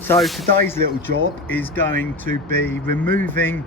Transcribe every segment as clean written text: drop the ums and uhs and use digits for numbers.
So today's little job is going to be removing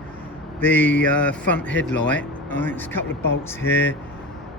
the front headlight. There's a couple of bolts here,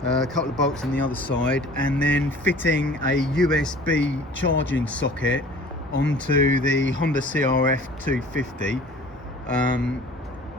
a couple of bolts on the other side, and then fitting a USB charging socket onto the Honda CRF250.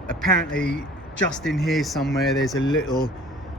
Apparently just in here somewhere there's a little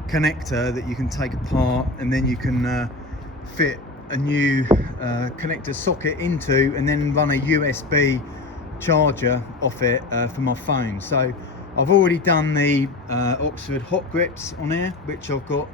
connector that you can take apart, and then you can fit a new connector socket into, and then run a USB charger off it for my phone. So I've already done the Oxford hot grips on here, which I've got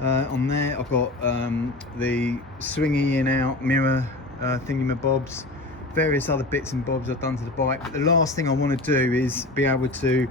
on there. I've got the swingy in out mirror thingy-mabobs, various other bits and bobs I've done to the bike. But the last thing I want to do is be able to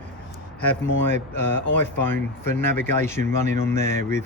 have my iPhone for navigation running on there with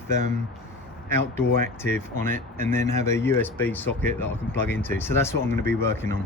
outdoor active on it, and then have a USB socket that I can plug into. So that's what I'm going to be working on.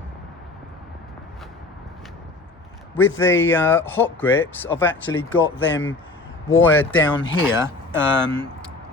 With the hot grips, I've actually got them wired down here, and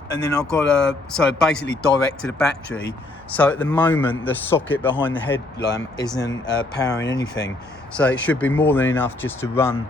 then I've got so basically direct to the battery. So at the moment the socket behind the headlamp isn't powering anything, so it should be more than enough just to run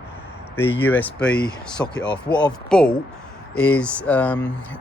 the USB socket off. What I've bought is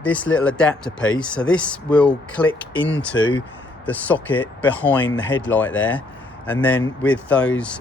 this little adapter piece. So this will click into the socket behind the headlight there, and then with those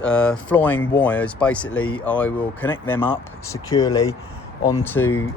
flying wires, basically I will connect them up securely onto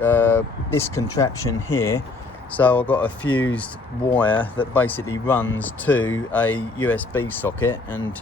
this contraption here. So I've got a fused wire that basically runs to a USB socket, and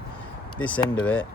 this end of it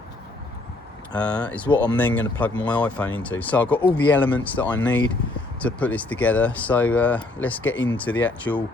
is what I'm then going to plug my iPhone into. So I've got all the elements that I need to put this together. So let's get into the actual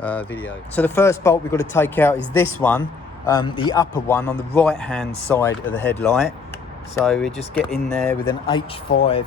video. So the first bolt we've got to take out is this one, the upper one on the right hand side of the headlight. So we just get in there with an H5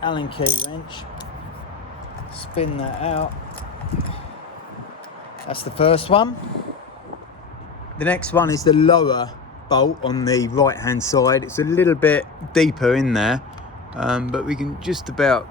Allen key wrench, spin that out. That's the first one. The next one is the lower bolt on the right hand side. It's a little bit deeper in there, but we can just about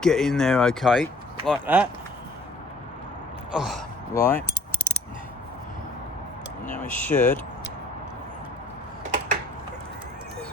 get in there okay, like that. Oh, right. Now I should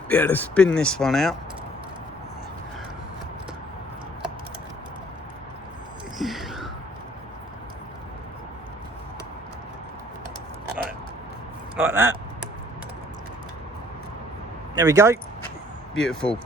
be able to spin this one out. Like that. There we go. Beautiful.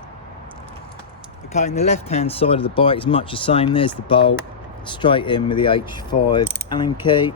Okay, and the left hand side of the bike is much the same. There's the bolt, straight in with the H5 Allen key,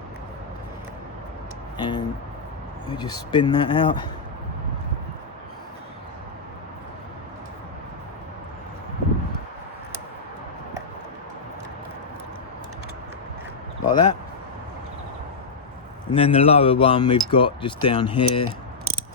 and we just spin that out. Like that. And then the lower one we've got just down here.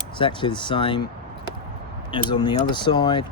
It's actually the same as on the other side.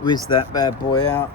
Whiz that bad boy out.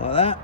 Like that.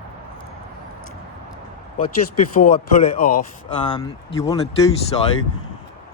But just before I pull it off, you want to do so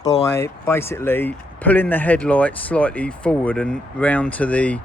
by basically pulling the headlight slightly forward and round to the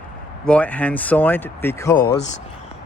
right hand side, because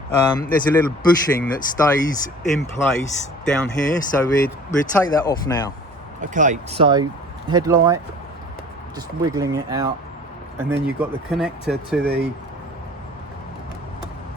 there's a little bushing that stays in place down here. So we'll take that off now. Okay, so headlight, just wiggling it out, and then you've got the connector to the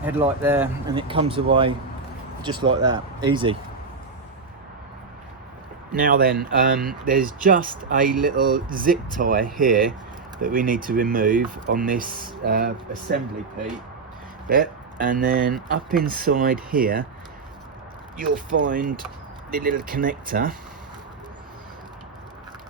headlight there, and it comes away just like that, easy. Now then, there's just a little zip tie here that we need to remove on this assembly bit, and then up inside here you'll find the little connector.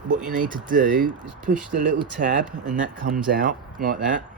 What you need to do is push the little tab, and that comes out like that,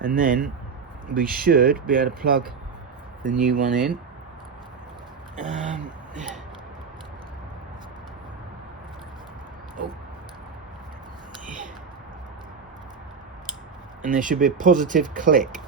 and then we should be able to plug the new one in. And there should be a positive click.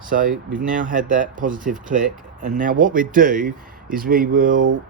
So we've now had that positive click, and now what we do is we will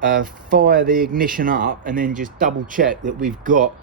fire the ignition up and then just double check that we've got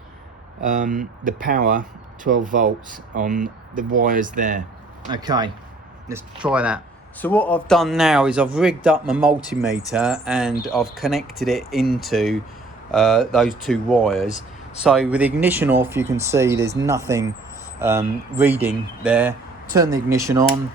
the power 12 volts on the wires there. Okay, let's try that. So what I've done now is I've rigged up my multimeter and I've connected it into those two wires. So with the ignition off, you can see there's nothing reading there. Turn the ignition on,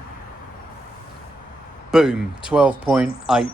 boom, 12.8,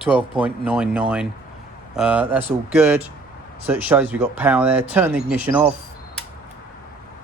12.99. That's all good. So it shows we've got power there. Turn the ignition off,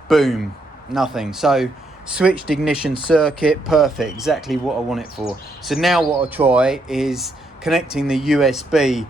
boom, nothing. So switched ignition circuit, perfect, exactly what I want it for. So now what I'll try is connecting the USB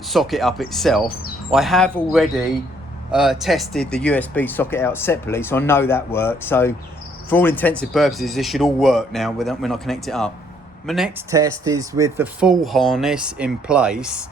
socket up itself. I have already tested the USB socket out separately, so I know that works. So for all intents and purposes, this should all work now when I connect it up. My next test is with the full harness in place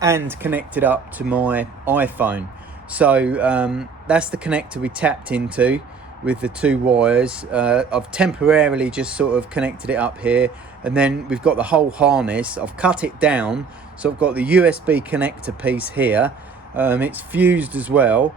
and connected up to my iPhone. So that's the connector we tapped into with the two wires. I've temporarily just sort of connected it up here, and then we've got the whole harness. I've cut it down, so I've got the USB connector piece here. It's fused as well,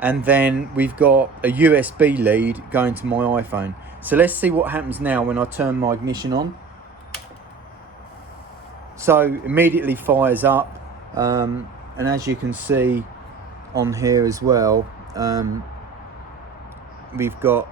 and then we've got a USB lead going to my iPhone. So let's see what happens now when I turn my ignition on. So immediately fires up, and as you can see on here as well, we've got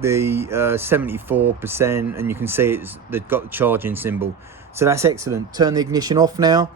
the 74%, and you can see they've got the charging symbol. So that's excellent. Turn the ignition off now,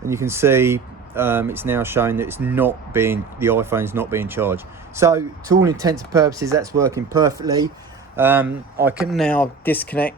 and you can see it's now showing that the iPhone's not being charged. So to all intents and purposes, that's working perfectly. I can now disconnect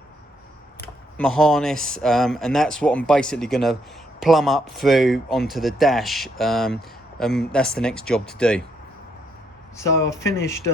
my harness, and that's what I'm basically going to plumb up through onto the dash, and that's the next job to do. So I've finished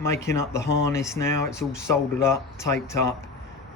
making up the harness now. It's all soldered up, taped up,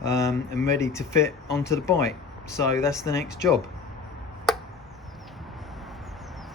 and ready to fit onto the bike. So that's the next job.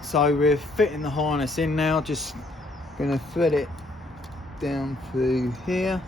So we're fitting the harness in now. Just going to thread it down through here.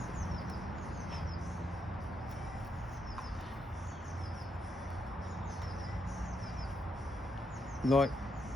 Like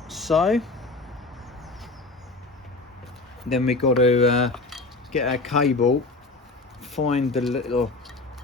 so. Then we got to get our cable, find the little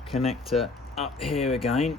connector up here again,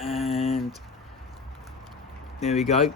and there we go.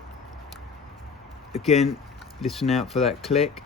Again, listen out for that click.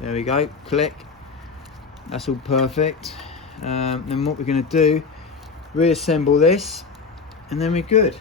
There we go, click. That's all perfect. Then what we're going to do, reassemble this, and then we're good.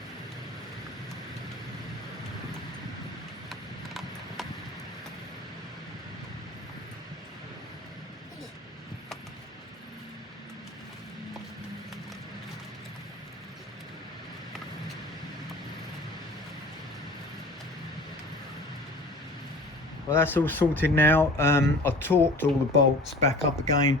Well, that's all sorted now. I torqued all the bolts back up again.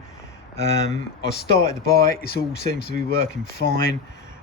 I started the bike, it all seems to be working fine.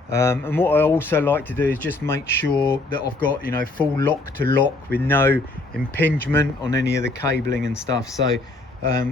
And what I also like to do is just make sure that I've got, full lock to lock with no impingement on any of the cabling and stuff. So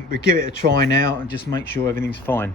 we give it a try now and just make sure everything's fine.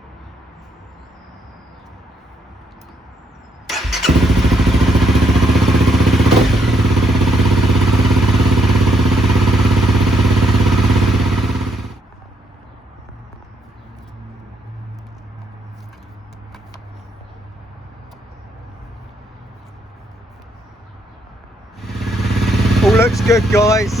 good, guys.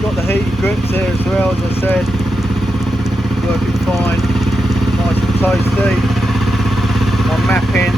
Got the heated grips here as well, as I said. Working fine, nice and toasty. I'm mapping,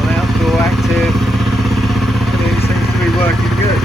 I'm outdoor active. Everything seems to be working good.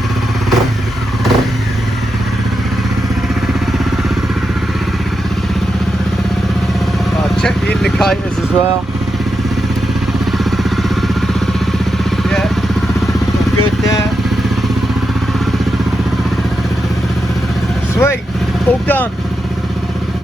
I'll check the indicators as well.